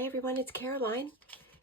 Hi everyone, it's Caroline.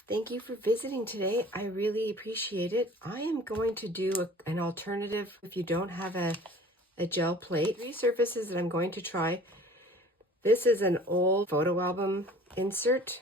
Thank you for visiting today. I really appreciate it. I am going to do an alternative if you don't have a gel plate. 3 surfaces that I'm going to try. This is an old photo album insert.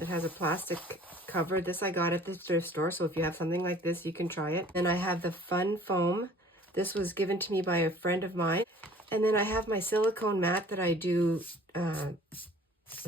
It has a plastic cover. This I got at the thrift store, so if you have something like this, you can try it. And I have the Fun Foam. This was given to me by a friend of mine. And then I have my silicone mat that I do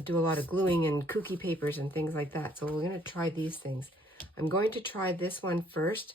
a lot of gluing and cookie papers and things like that. So we're going to try these things. I'm going to try this one first.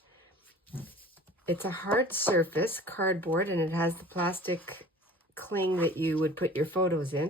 It's a hard surface, cardboard, and it has the plastic cling that you would put your photos in.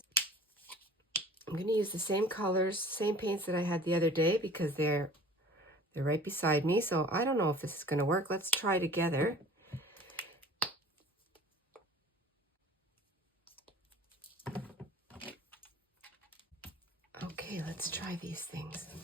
I'm going to use the same colors, same paints that I had the other day because they're right beside me. So I don't know if this is going to work. Let's try together. Okay, let's try these things. I'm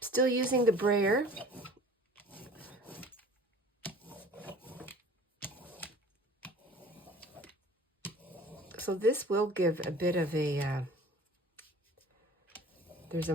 still using the Brayer. So this will give a bit of a, there's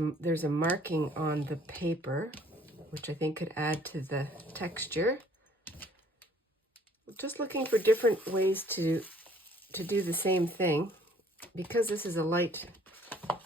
a marking on the paper, which I think could add to the texture. Just looking for different ways to do the same thing, because this is a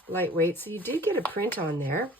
lightweight, so you do get a print on there.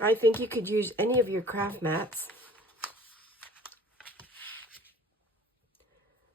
I think you could use any of your craft mats.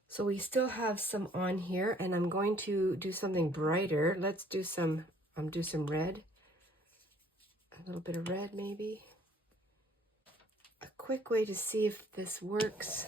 So we still have some on here, and I'm going to do something brighter. Let's do some red, a little bit of red maybe. A quick way to see if this works.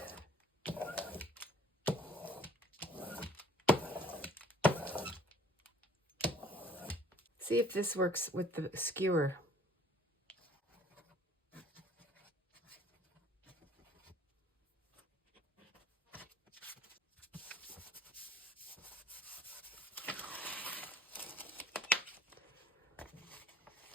See if this works with the skewer.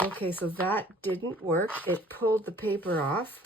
Okay, so that didn't work. It pulled the paper off.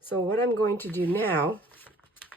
So what I'm going to do now,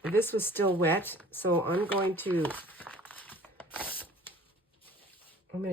this was still wet, so I'm going to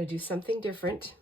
do something different.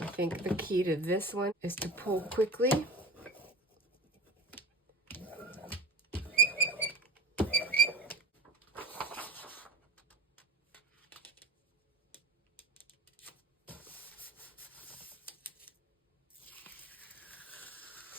I think the key to this one is to pull quickly.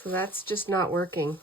So that's just not working.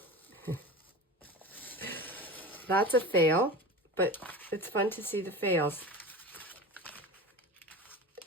That's a fail, but it's fun to see the fails.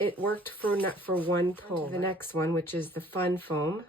It worked for one pull. The next one, which is the Fun Foam.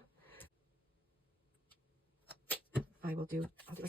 Let's do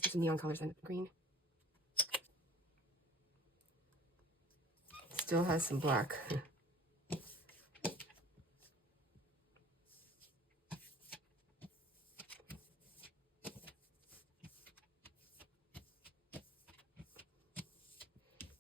some neon colors and green. Still has some black.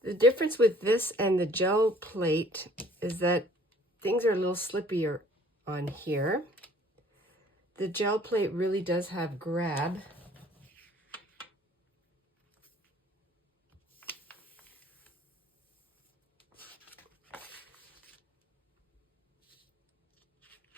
The difference with this and the gel plate is that things are a little slippier on here. The gel plate really does have grab.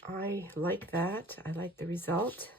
I like that. I like the result.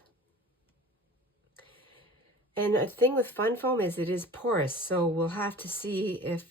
And a thing with Fun Foam is it is porous, so we'll have to see if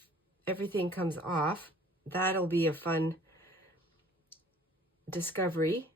everything comes off. That'll be a fun discovery.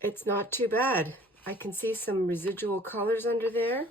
It's not too bad. I can see some residual colors under there.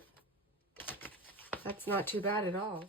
That's not too bad at all.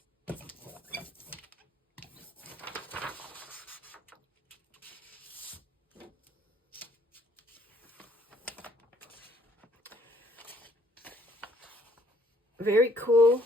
Very cool.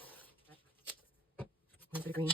A little bit of green.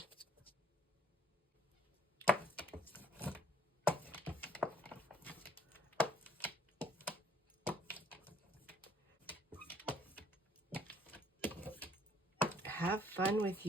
have fun with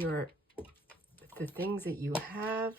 the things that you have.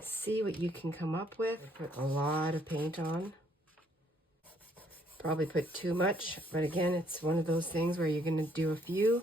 See what you can come up with. Put a lot of paint on. Probably put too much, but again, it's one of those things where you're going to do a few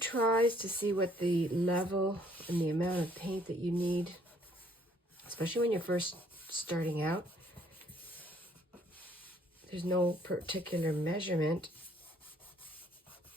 tries to see what the level and the amount of paint that you need, especially when you're first starting out. There's no particular measurement.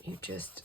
You just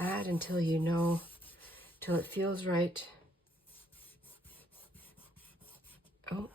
add until you know, till it feels right. Oh.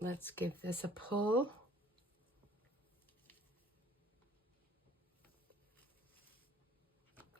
Let's give this a pull.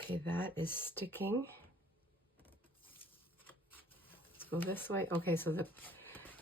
Okay, that is sticking. Let's go this way. Okay, so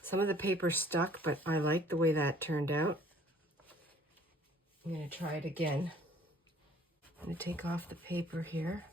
some of the paper stuck, but I like the way that turned out. I'm going to try it again. I'm going to take off the paper here.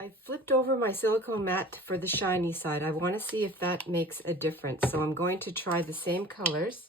I flipped over my silicone mat for the shiny side. I want to see if that makes a difference. So I'm going to try the same colors.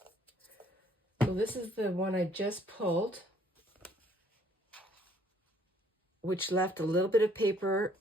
So this is the one I just pulled, which left a little bit of paper.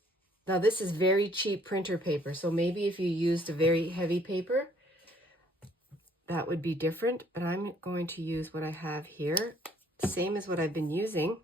Now this is very cheap printer paper, so maybe if you used a very heavy paper, that would be different, but I'm going to use what I have here, same as what I've been using.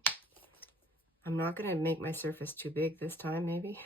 I'm not going to make my surface too big this time, maybe.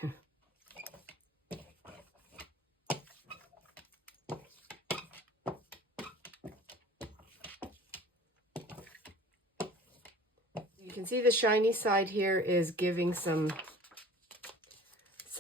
You can see the shiny side here is giving some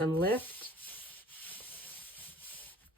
lift,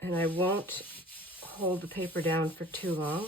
and I won't hold the paper down for too long.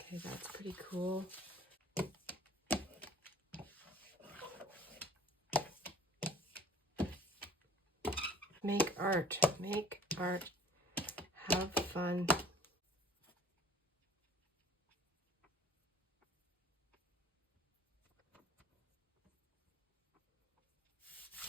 Okay, that's pretty cool. Make art, have fun.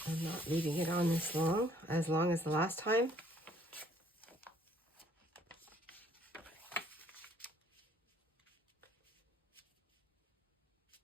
I'm not leaving it on this long as the last time.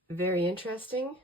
Very interesting.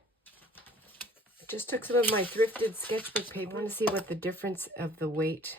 I just took some of my Thrifted sketchbook paper. I want to see what the difference of the weight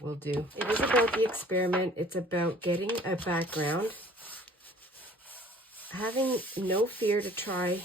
will do. It is about the experiment. It's about getting a background, having no fear to try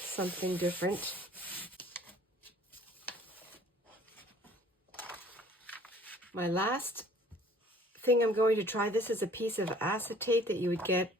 something different. My last thing I'm going to try, this is a piece of acetate that you would get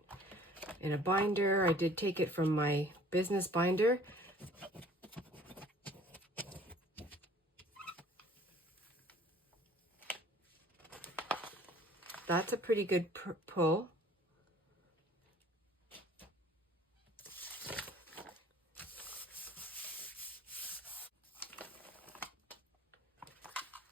in a binder. I did take it from my business binder. That's a pretty good pull.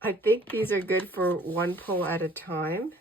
I think these are good for one pull at a time.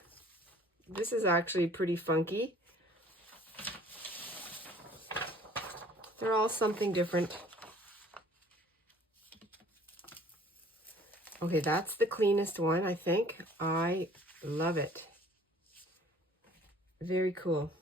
This is actually pretty funky. They're all something different. Okay, that's the cleanest one, I think. I love it. Very cool.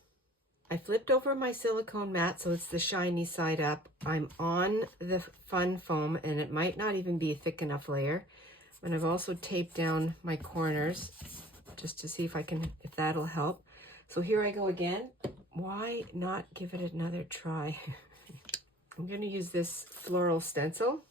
I flipped over my silicone mat, so it's the shiny side up. I'm on the fun foam, and it might not even be a thick enough layer. And I've also taped down my corners just to see if that'll help. So here I go again. Why not give it another try? I'm going to use this floral stencil,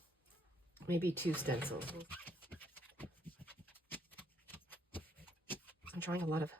maybe 2 stencils. I'm trying a lot of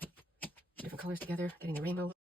different colors together, getting the rainbow.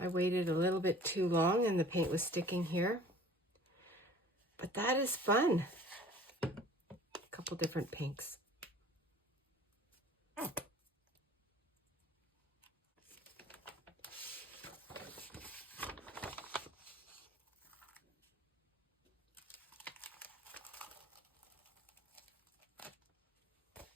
I waited a little bit too long and the paint was sticking here. But that is fun. A couple different pinks.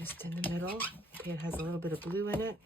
just in the middle. Okay, it has a little bit of blue in it.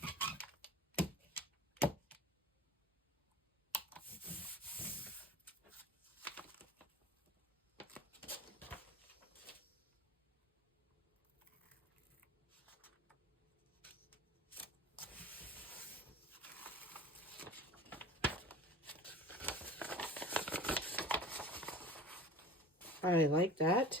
I like that.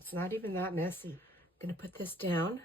It's not even that messy. I'm gonna put this down.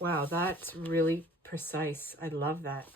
Wow, that's really precise. I love that.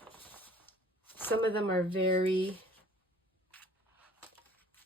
Some of them are very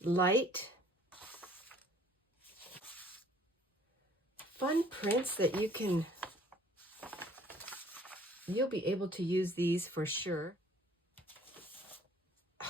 light. Fun prints that you'll be able to use these for sure.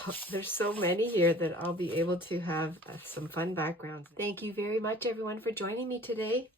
Oh, there's so many here that I'll be able to have some fun backgrounds. Thank you very much, everyone, for joining me today.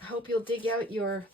I hope you'll dig out your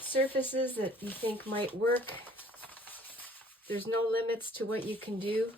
surfaces that you think might work. There's no limits to what you can do.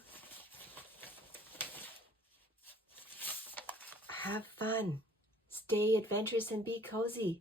Have fun. Stay adventurous and be cozy.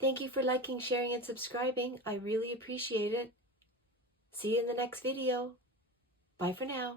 Thank you for liking, sharing, and subscribing. I really appreciate it. See you in the next video. Bye for now.